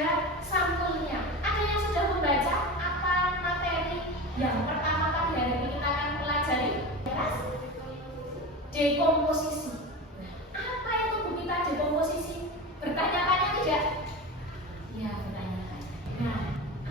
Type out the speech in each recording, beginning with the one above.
ada sampulnya. Ada yang sudah membaca apa materi yang pertama kali hari ini kita akan pelajari? Dekomposisi. Apa itu Bu Mita dekomposisi? Bertanya-tanya tidak? Ya, bertanya-tanya. Nah,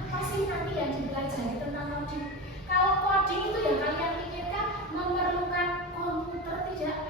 apa sih nanti yang dipelajari tentang coding? Kalau coding itu yang kalian pikirkan memerlukan komputer tidak?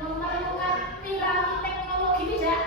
Memerlukan piramid teknologi tidak?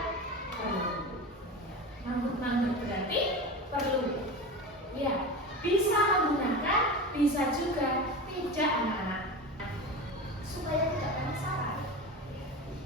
Manggut-manggut berarti perlu. Ya, bisa menggunakan, bisa juga tidak anak-anak. Supaya tidak penasaran,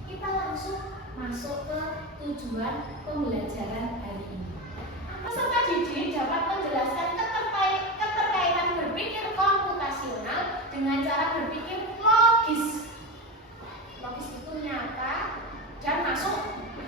kita langsung masuk ke tujuan pembelajaran hari ini. Peserta didik dapat menjelaskan keterkaitan berpikir komputasional dengan cara berpikir logis. Logis itu nyata dan masuk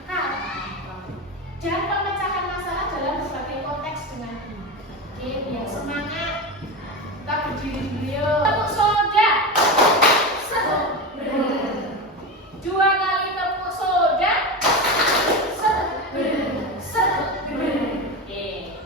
akal. Dan pemecahan masalah dalam berbagai konteks dengan ini. Oke, biar semangat. Kita berdiri dulu yuk. Tepuk soda. Dua kali tepuk soda. Oke,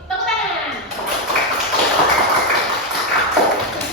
tepuk tangan.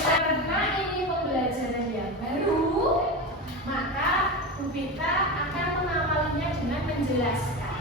Karena ini pembelajaran yang baru, maka Bu Mita akan mengawalinya dengan menjelaskan.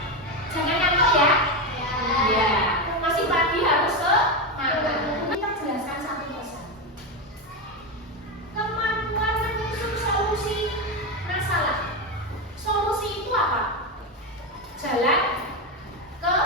Jangan ngantuk ya. Ya. Masih pagi harus semangat. Kita jelaskan satu persatu. Kemampuan menyusun solusi masalah. Solusi itu apa? Jalan ke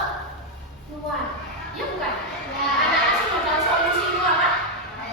luar. Ya bukan? Anak-anak sudah tahu solusi itu apa?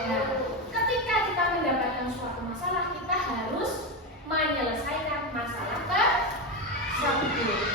Ya. Ketika kita mendapatkan suatu masalah, kita harus menyelesaikan masalah tersebut.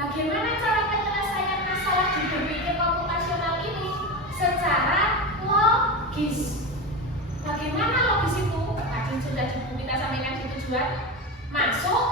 Bagaimana cara penyelesaian masalah di berpikir komputasional ini? Secara logis. Bagaimana logis itu? Tadi sudah kita sampaikan di tujuan. Masuk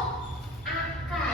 akal.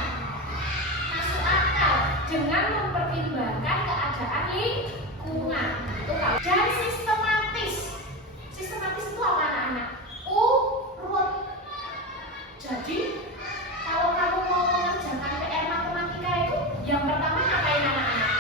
Masuk akal dengan mempertimbangkan keadaan lingkungan. Itu kalau. Dan sistematis. Sistematis itu apa anak-anak? Urut. Jadi kalau kamu mau mengerjakan PR matematika itu, yang pertama ngapain anak-anak?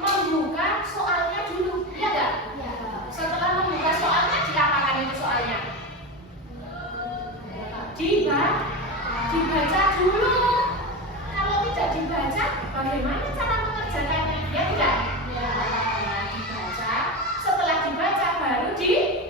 Membuka soalnya dulu, iya nggak? Ya. Setelah membuka soalnya, diapakan itu soalnya? Dibaca dulu. Kalau tidak dibaca, bagaimana cara mengerjakannya? Ya tidak? Ya. Dibaca. Setelah dibaca, baru dikerjakan.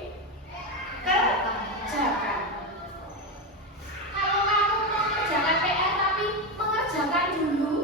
Kalau kamu mau mengerjakan PR tapi mengerjakan dulu,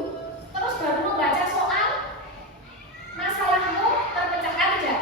terus baru membaca soal, masalahmu terpecahkan tidak?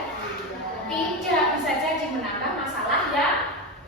Tidak, bisa jadi menambah masalah yang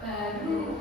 baru.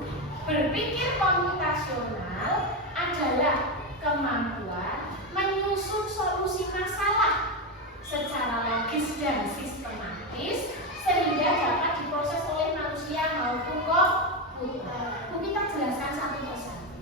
Berpikir komputasional adalah kemampuan menyusun solusi masalah secara logis dan sistematis sehingga dapat diproses oleh manusia maupun komputer. Kita jelaskan satu persatu.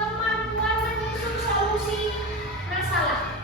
Kemampuan menyusun solusi masalah.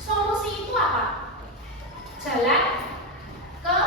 Solusi itu apa? Jalan ke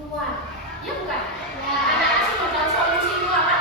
luar. Ya bukan? Anak-anak sudah tahu solusi itu apa?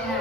Ya.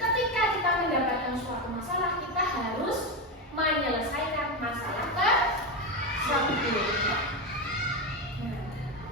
Ketika kita mendapatkan suatu masalah, kita harus menyelesaikan masalah tersebut.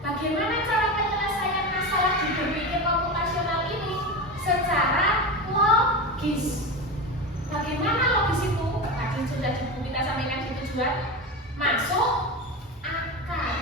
Bagaimana cara penyelesaian masalah di berpikir komputasional ini? Secara logis. Bagaimana logis itu? Tadi sudah kita sampaikan di tujuan. Masuk akal.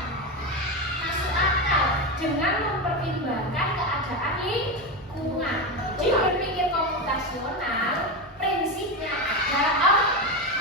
Masuk akal dengan mempertimbangkan keadaan lingkungan. Di berpikir komputasional, prinsipnya ada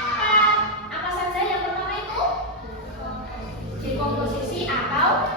empat. Apa saja yang pertama itu? Dekomposisi atau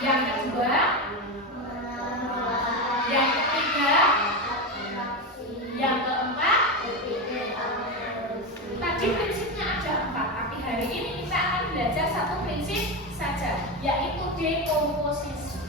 yang kedua, yang ketiga, yang keempat. Tadi prinsipnya ada empat, tapi hari ini kita akan belajar satu prinsip saja, yaitu dekomposisi.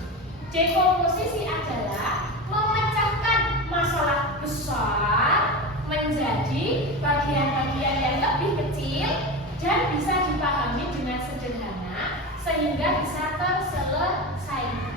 Dekomposisi adalah memecahkan masalah besar menjadi bagian-bagian yang lebih kecil dan bisa dipahami dengan sederhana sehingga bisa terselesaikan.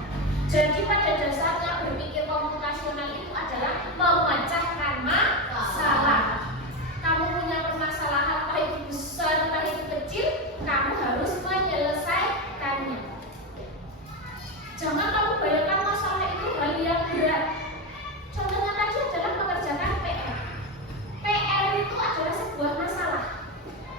Jadi pada dasarnya berpikir komputasional itu adalah memecahkan masalah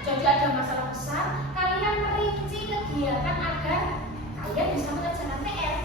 Jadi ada masalah besar, kalian merinci kegiatan agar kalian bisa mengerjakan PR.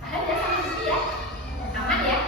Paham ya sampai sini ya? Aman ya?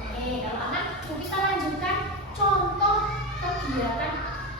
Oke, kalau aman, kita lanjutkan contoh kegiatan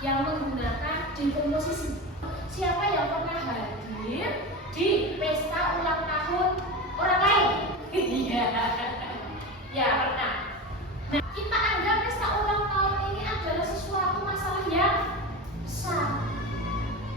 yang menggunakan dekomposisi. Siapa yang pernah hadir di pesta ulang tahun orang lain? Iya, ya pernah. Nah, kita anggap pesta ulang tahun ini adalah sesuatu masalah yang besar.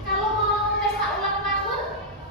Kalau mau pesta ulang tahun,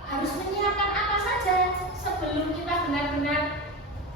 harus menyiapkan apa saja sebelum kita benar-benar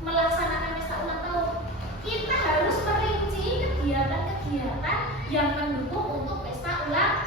melaksanakan pesta ulang tahun. Kita harus merinci kegiatan-kegiatan yang mendukung untuk pesta ulang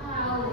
tahun.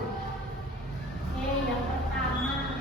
Oke, yang pertama,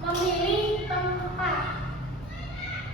memilih tempat.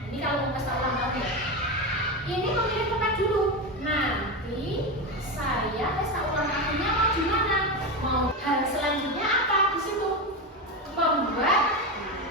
Ini kalau mau pesta ulang tahun ya. Ini memilih tempat dulu. Nanti saya pesta ulang tahunnya mau di mana? Mau hal selanjutnya apa di situ? Membuat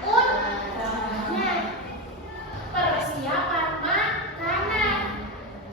undangan, persiapan makanan.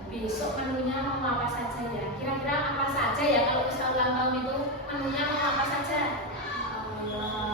Besok menunya mau apa saja ya? Kira-kira apa saja ya kalau pesta ulang tahun itu menunya mau apa saja?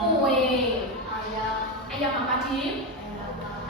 Kue, ayam apa Dim?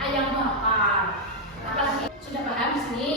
Ayam bakar. Apalagi sudah paham di sini?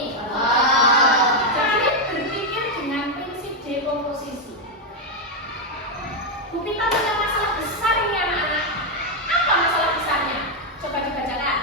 Jadi berpikir dengan prinsip dekomposisi. Bu Pita punya masalah besar ini anak-anak. Apa masalah besarnya? Coba dibacakan.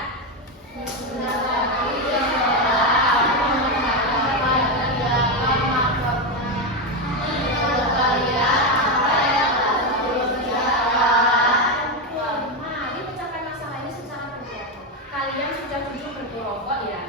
Mari pecahkan masalah ini secara berkelompok. Kalian sudah duduk berkelompok ya?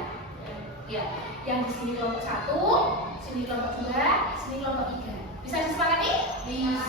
Ya. Yang di sini kelompok 1, sini kelompok 2, sini kelompok 3. Bisa disepakati? Bisa.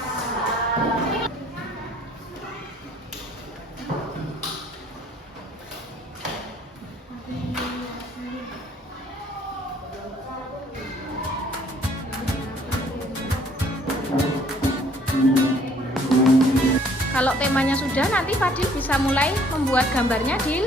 Kalau temanya sudah, nanti Fadil bisa mulai membuat gambarnya, Dil.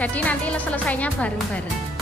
Jadi nanti selesainya bareng-bareng.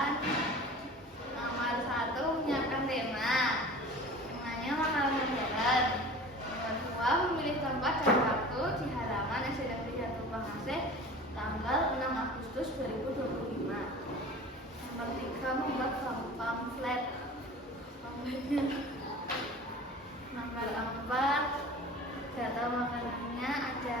Nomor 4, data makanannya ada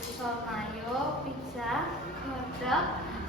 risol mayo, pizza, hotdog,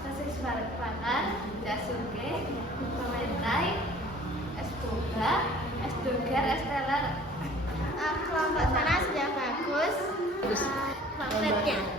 sosis bakar, jasuke, valentine, es boba, es doger, es teler. Kelompok sana sudah bagus.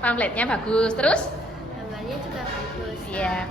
Pamfletnya bagus. Terus? Gambarnya juga bagus. Iya.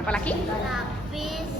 Apalagi? Lapis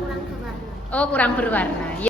kurang berwarna. Oh, kurang berwarna. Ya.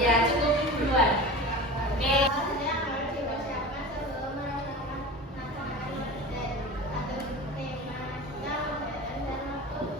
Ya, cukup duluan. Oke. Yang harus dipersiapkan sebelum melaksanakan dan atur tema dan waktu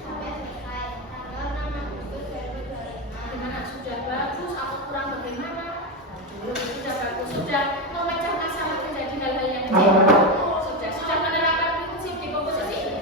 sampai selesai. Tanggal 6 Agustus 2025. Gimana? Sudah bagus atau kurang bagaimana? Sudah bagus. Sudah memecah masalah menjadi hal-hal yang kecil. Sudah menerapkan prinsip dekomposisi.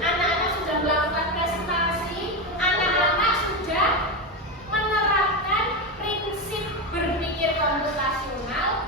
Anak-anak sudah melakukan prestasi. Anak-anak sudah menerapkan prinsip berpikir komputasional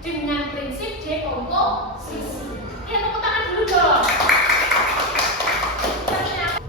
dengan prinsip dekomposisi. Ya, tepuk tangan dulu dong.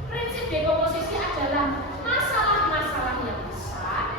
Prinsip dekomposisi adalah masalah-masalah yang besar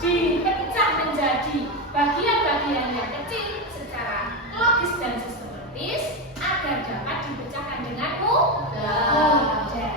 dipecah menjadi bagian-bagian yang kecil secara logis dan sistematis agar dapat dipecahkan dengan mudah. Oke,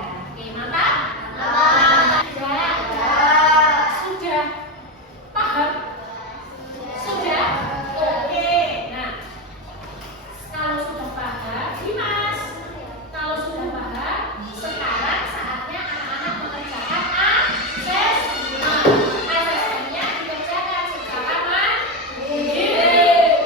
mantap? Sudah paham? Sudah? Oke. Nah, kalau sudah paham, Dimas. Kalau sudah paham, sekarang saatnya anak-anak mengerjakan asesmen. Asesmennya dikerjakan secara mandiri.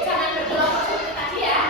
Jangan berkelompok seperti tadi ya.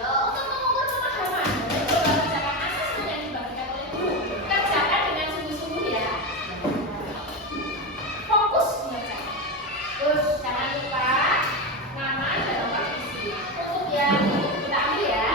Untuk mengukur pemahaman, coba kerjakan asesmen yang dibagikan oleh guru. Kerjakan dengan sungguh-sungguh ya. Fokus mengerjakan. Terus jangan lupa nama dan tempat isi. Untuk yang kita ambil ya.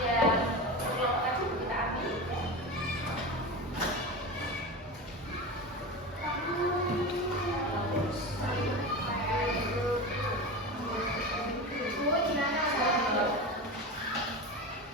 Ya, kelompok tadi kita ambil.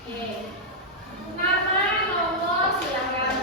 Oke. Nama, nomor, silakan.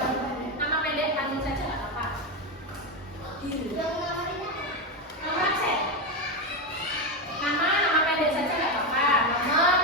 Nama pendek panggil saja nggak apa-apa. Nomor absen. Nama pendek saja nggak apa-apa. Nomor.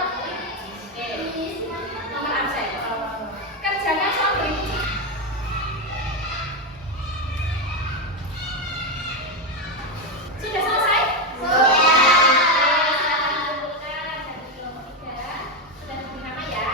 Oke. Nomor absen. Kerjanya soal berikut. Sudah selesai? Sudah diberi nama ya?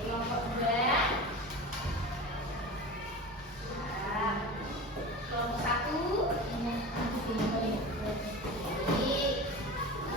Kelompok 2. Kelompok 1.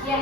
Ya.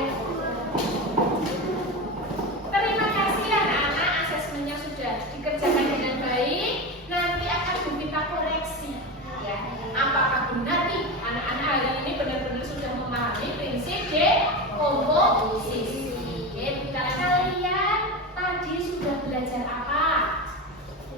Terima kasih anak-anak, asesmennya sudah dikerjakan dengan baik. Nanti akan kita koreksi. Ya. Apakah benar nih anak-anak hari ini benar-benar sudah memahami prinsip dekomposisi? Oke, kalian tadi sudah belajar apa?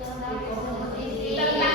Tentang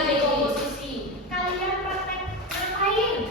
dekomposisi. Kalian praktek ngapain?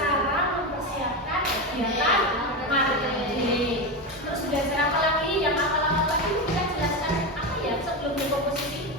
Cara mempersiapkan kegiatan marketing. Terus belajar apa lagi? Yang apa lagi kita jelaskan apa ya sebelum dekomposisi?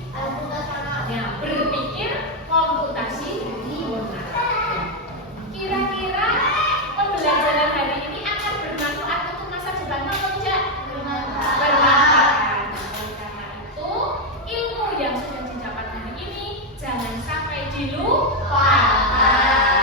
Ya, berpikir komputasi kira-kira pembelajaran hari ini akan bermanfaat untuk masa depan atau tidak? Bermanfaat. Oleh karena itu, ilmu yang sudah didapat hari ini jangan sampai dilupakan.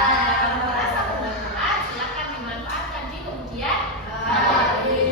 Kalau merasa bermanfaat, silakan dimanfaatkan di kemudian hari.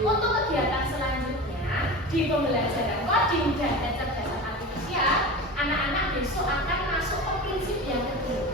Untuk kegiatan selanjutnya di pembelajaran coding dan kecerdasan artifisial, anak-anak besok akan masuk ke prinsip yang kedua.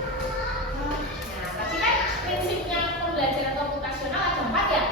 Nah, tadi kan prinsipnya pembelajaran komputasional ada 4 ya.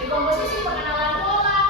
Dekomposisi, pengenalan pola,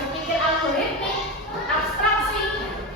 berpikir algoritmik, abstraksi.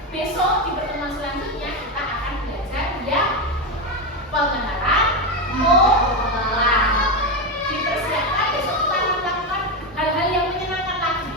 Besok di pertemuan selanjutnya kita akan belajar yang pengenalan pola. Dipersiapkan besok kita akan melakukan hal-hal yang menyenangkan lagi.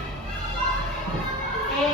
Oke,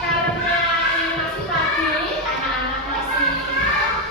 karena ini masih pagi, anak-anak masih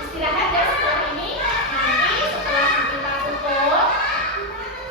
istirahat ya setelah ini. Nanti setelah kita tutup,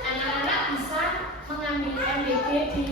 anak-anak bisa mengambil MBG di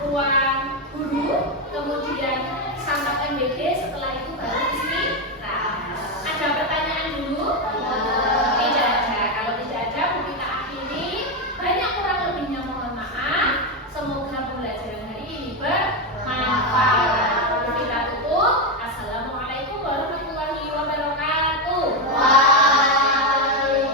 ruang guru, kemudian santap MBG, setelah itu baru istirahat. Ada pertanyaan dulu?